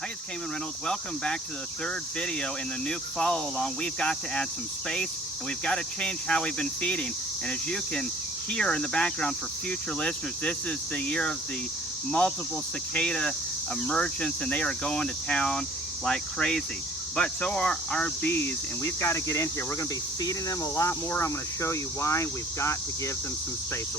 Hi, it's Kamon Reynolds. Welcome back to the third video in the nuke follow along. We've got to add some space and we've got to change how we've been feeding. And as you can hear in the background for future listeners, this is the year of the multiple cicada emergence and they are going to town like crazy. But so are our bees, and we've got to get in here. We're going to be feeding them a lot more. I'm going to show you why. We've got to give them some space. So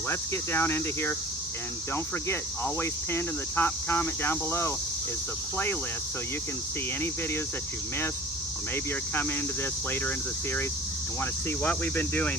let's get down into here. And don't forget, always pinned in the top comment down below is the playlist, so you can see any videos that you've missed, or maybe you're coming into this later into the series and want to see what we've been doing.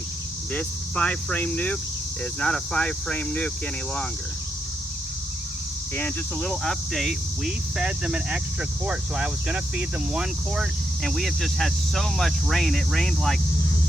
This 5-frame nuke is not a 5-frame nuke any longer. And just a little update, we fed them an extra quart, so I was going to feed them 1 quart, and we have just had so much rain. It rained like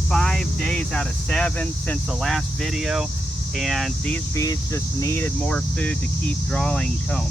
5 days out of 7 since the last video, and these bees just needed more food to keep drawing comb.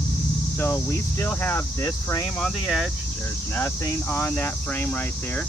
So we still have this frame on the edge. There's nothing on that frame right there.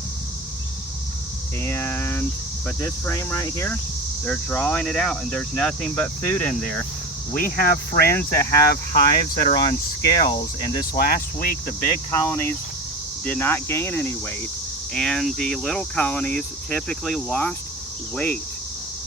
But this frame right here, they're drawing it out and there's nothing but food in there. We have friends that have hives that are on scales, and this last week the big colonies did not gain any weight and the little colonies typically lost weight.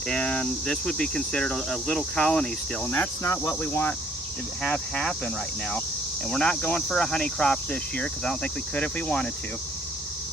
And this would be considered a little colony still, and that's not what we want to have happen right now. And we're not going for a honey crop this year because I don't think we could if we wanted to,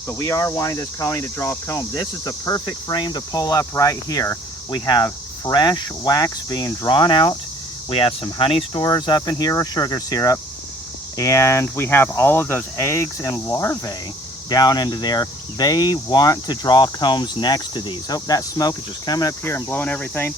but we are wanting this colony to draw comb. This is the perfect frame to pull up right here. We have fresh wax being drawn out. We have some honey stores up in here or sugar syrup, and we have all of those eggs and larvae down into there. They want to draw combs next to these. Oh, that smoke is just coming up here and blowing everything.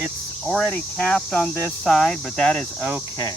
It's already capped on this side, but that is okay.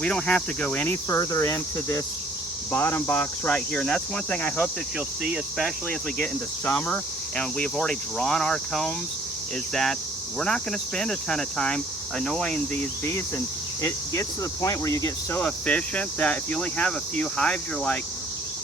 We don't have to go any further into this bottom box right here. And that's one thing I hope that you'll see, especially as we get into summer and we've already drawn our combs, is that we're not going to spend a ton of time annoying these bees. And it gets to the point where you get so efficient that if you only have a few hives, you're like,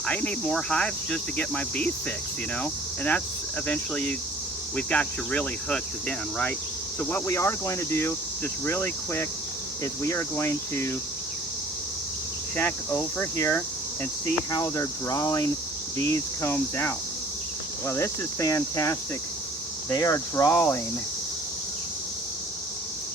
I need more hives just to get my bee fix, you know? And that's eventually, we've got you really hooked in, right? So what we are going to do, just really quick, is we are going to check over here and see how they're drawing these combs out. Well, this is fantastic. They are drawing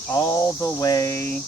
all the way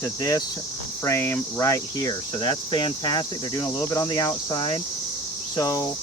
to this frame right here. So that's fantastic. They're doing a little bit on the outside. So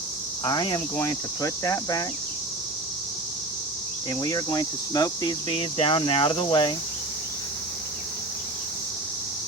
I am going to put that back, and we are going to smoke these bees down and out of the way.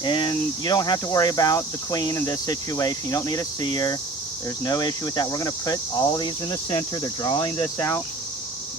And you don't have to worry about the queen in this situation. You don't need a seer. There's no issue with that. We're going to put all these in the center. They're drawing this out.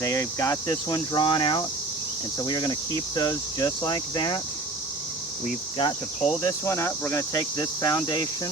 They've got this one drawn out. And so we are going to keep those just like that. We've got to pull this one up. We're going to take this foundation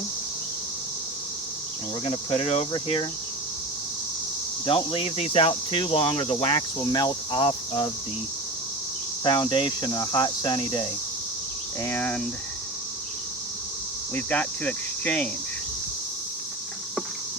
and we're going to put it over here. Don't leave these out too long or the wax will melt off of the foundation on a hot sunny day. And we've got to exchange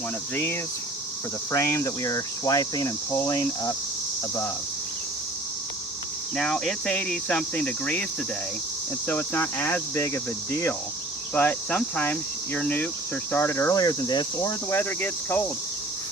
one of these for the frame that we are swiping and pulling up above. Now it's 80-something degrees today, and so it's not as big of a deal, but sometimes your nukes are started earlier than this or the weather gets cold.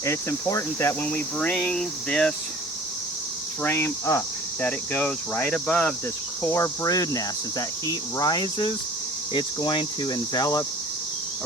It's important that when we bring this frame up, that it goes right above this core brood nest. As that heat rises, it's going to envelop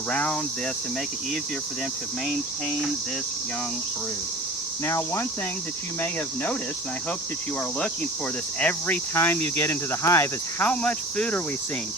around this and make it easier for them to maintain this young brood. Now, one thing that you may have noticed, and I hope that you are looking for this every time you get into the hive, is how much food are we seeing?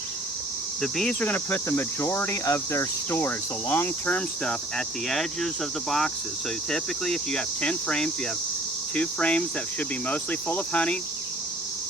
The bees are going to put the majority of their stores, the long-term stuff, at the edges of the boxes. So typically, if you have 10 frames, you have 2 frames that should be mostly full of honey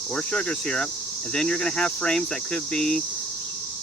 or sugar syrup, and then you're going to have frames that could be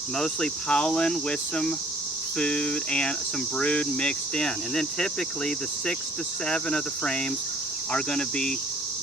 mostly pollen with some food and some brood mixed in. And then typically the 6 to 7 of the frames are going to be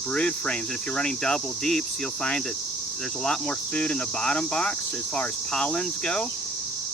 brood frames. And if you're running double deeps, you'll find that there's a lot more food in the bottom box as far as pollens go,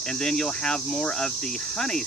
and then you'll have more of the honey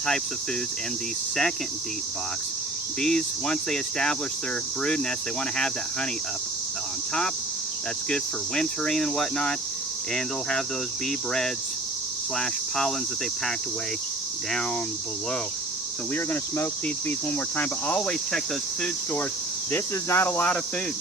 types of foods in the second deep box. Bees, once they establish their brood nest, they want to have that honey up on top. That's good for wintering and whatnot, and they'll have those bee breads / pollens that they packed away down below. So we are going to smoke these bees one more time, but always check those food stores. This is not a lot of food.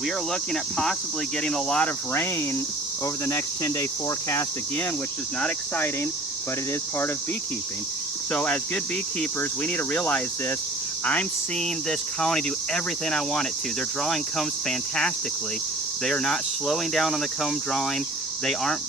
We are looking at possibly getting a lot of rain over the next 10-day forecast again, which is not exciting, but it is part of beekeeping. So as good beekeepers, we need to realize this. I'm seeing this colony do everything I want it to. They're drawing combs fantastically. They are not slowing down on the comb drawing. They aren't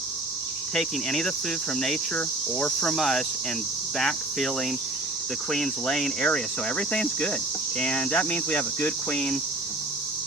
taking any of the food from nature or from us and backfilling the queen's laying area. So everything's good. And that means we have a good queen.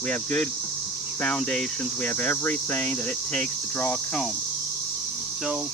We have good foundations. We have everything that it takes to draw a comb. So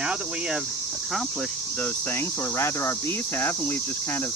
now that we have accomplished those things, or rather our bees have, and we've just kind of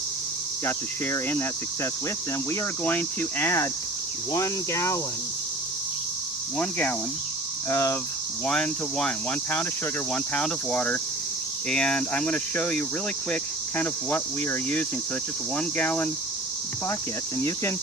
got to share in that success with them, we are going to add 1 gallon of 1-to-1, 1 pound of sugar, 1 pound of water. And I'm going to show you really quick kind of what we are using. So it's just a 1 gallon bucket, and you can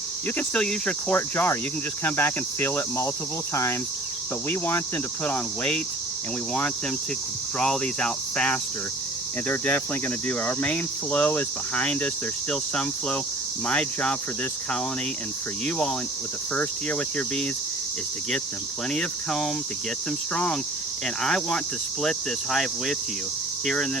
still use your quart jar. You can just come back and fill it multiple times, but we want them to put on weight, and we want them to draw these out faster, and they're definitely going to do it. Our main flow is behind us. There's still some flow. My job for this colony and for you all with the first year with your bees is to get them plenty of comb, to get them strong, and I want to split this hive with you here in the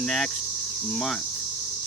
next month.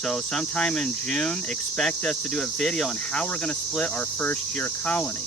So sometime in June, expect us to do a video on how we're going to split our first year colony.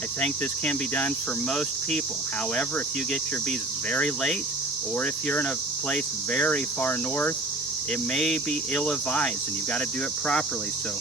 I think this can be done for most people. However, if you get your bees very late, or if you're in a place very far north, it may be ill-advised, and you've got to do it properly. So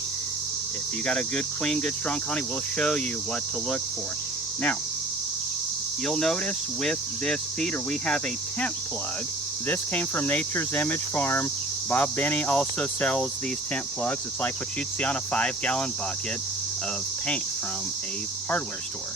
if you got a good queen, good strong colony, we'll show you what to look for. Now, you'll notice with this feeder, we have a tent plug. This came from Nature's Image Farm. Bob Benny also sells these tent plugs. It's like what you'd see on a 5-gallon bucket of paint from a hardware store.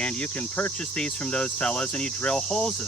And you can purchase these from those fellas, and you drill holes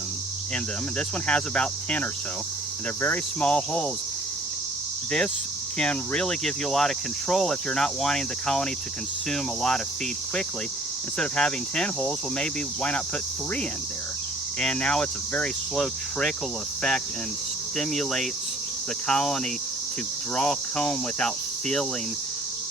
in them. And this one has about 10 or so, and they're very small holes. This can really give you a lot of control if you're not wanting the colony to consume a lot of feed quickly. Instead of having 10 holes, well, maybe why not put 3 in there? And now it's a very slow trickle effect and stimulates the colony to draw comb without filling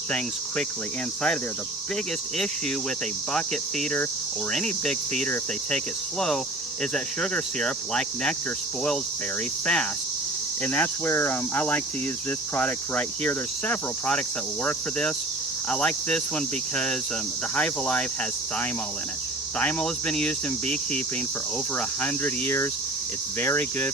things quickly inside of there. The biggest issue with a bucket feeder or any big feeder, if they take it slow, is that sugar syrup, like nectar, spoils very fast. And that's where I like to use this product right here. There's several products that will work for this. I like this one because the Hive Alive has thymol in it. Thymol has been used in beekeeping for over 100 years. It's very good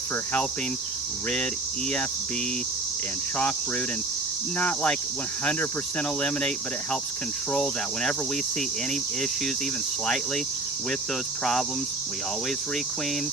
for helping rid EFB and chalk brood, and not like 100% eliminate, but it helps control that. Whenever we see any issues, even slightly, with those problems, we always requeen.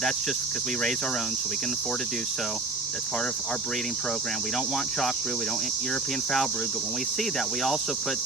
That's just because we raise our own, so we can afford to do so. That's part of our breeding program. We don't want chalk brood, we don't want European foul brood, but when we see that, we also put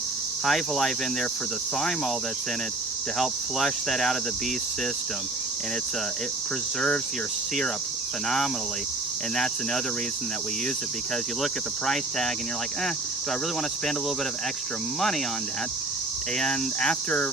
Hive Alive in there for the thymol that's in it to help flush that out of the bee system. And it preserves your syrup phenomenally. And that's another reason that we use it, because you look at the price tag and you're like, do I really want to spend a little bit of extra money on that? And after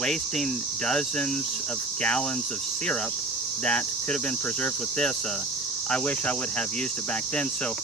wasting dozens of gallons of syrup that could have been preserved with this, I wish I would have used it back then. So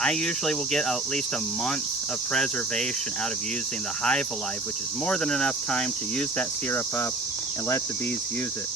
I usually will get at least a month of preservation out of using the Hive Alive, which is more than enough time to use that syrup up and let the bees use it.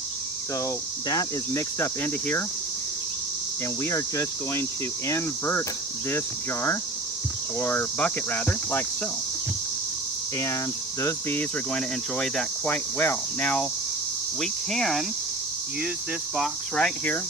So that is mixed up into here, and we are just going to invert this jar, or bucket rather, like so. And those bees are going to enjoy that quite well. Now, we can use this box right here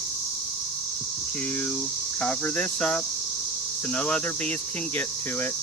to cover this up so no other bees can get to it,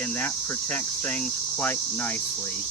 and that protects things quite nicely.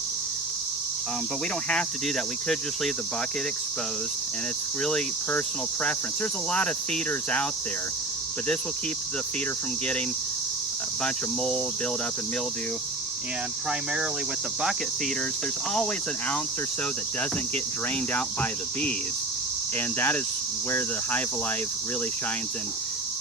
But we don't have to do that. We could just leave the bucket exposed, and it's really personal preference. There's a lot of feeders out there, but this will keep the feeder from getting a bunch of mold, buildup, and mildew. And primarily with the bucket feeders, there's always an ounce or so that doesn't get drained out by the bees. And that is where the Hive Alive really shines in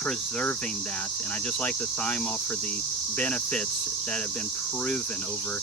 preserving that. And I just like the thymol for the benefits that have been proven over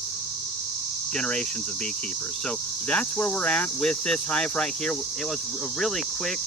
generations of beekeepers. So that's where we're at with this hive right here. It was a really quick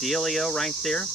dealio right there.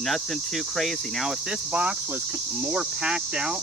Nothing too crazy. Now, if this box was more packed out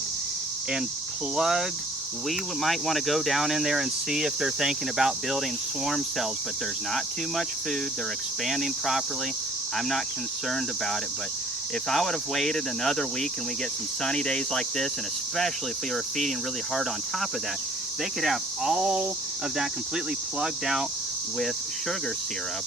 and plugged, we might want to go down in there and see if they're thinking about building swarm cells, but there's not too much food. They're expanding properly. I'm not concerned about it, but if I would have waited another week and we get some sunny days like this, and especially if we were feeding really hard on top of that, they could have all of that completely plugged out with sugar syrup,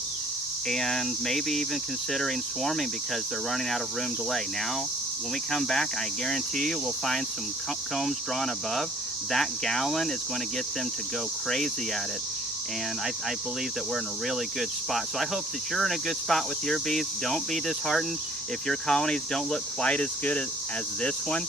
and maybe even considering swarming because they're running out of room to lay. Now, when we come back, I guarantee you we'll find some combs drawn above. That gallon is going to get them to go crazy at it. And I believe that we're in a really good spot. So I hope that you're in a good spot with your bees. Don't be disheartened if your colonies don't look quite as good as this one.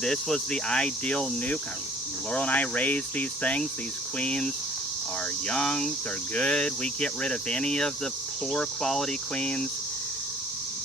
This was the ideal nuke. Laurel and I raised these things. These queens are young, they're good. We get rid of any of the poor quality queens.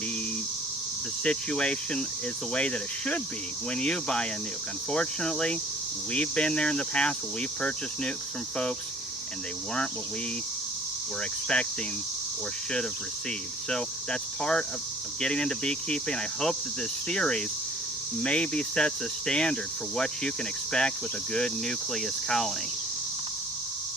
The situation is the way that it should be when you buy a nuke. Unfortunately, we've been there in the past where we've purchased nukes from folks and they weren't what we were expecting or should have received. So that's part of getting into beekeeping. I hope that this series maybe sets a standard for what you can expect with a good nucleus colony.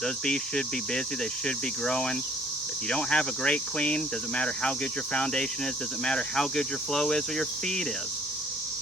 Those bees should be busy, they should be growing. If you don't have a great queen, doesn't matter how good your foundation is, doesn't matter how good your flow is or your feed is.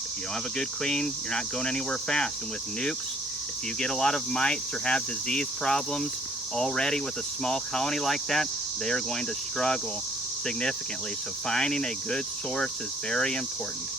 If you don't have a good queen, you're not going anywhere fast. And with nukes, if you get a lot of mites or have disease problems already with a small colony like that, they are going to struggle significantly. So finding a good source is very important.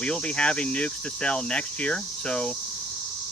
We will be having nukes to sell next year, so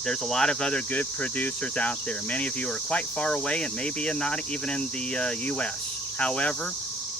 there's a lot of other good producers out there. Many of you are quite far away and maybe not even in the US. However,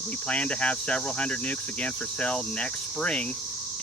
we plan to have several hundred nukes again for sale next spring,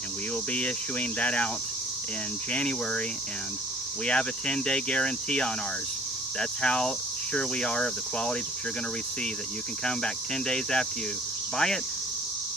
and we will be issuing that out in January, and we have a 10-day guarantee on ours. That's how sure we are of the quality that you're going to receive, that you can come back 10 days after you buy it,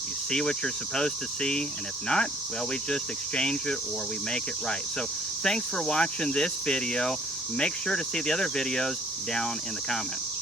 you see what you're supposed to see, and if not, well, we just exchange it or we make it right. So thanks for watching this video. Make sure to see the other videos down in the comments.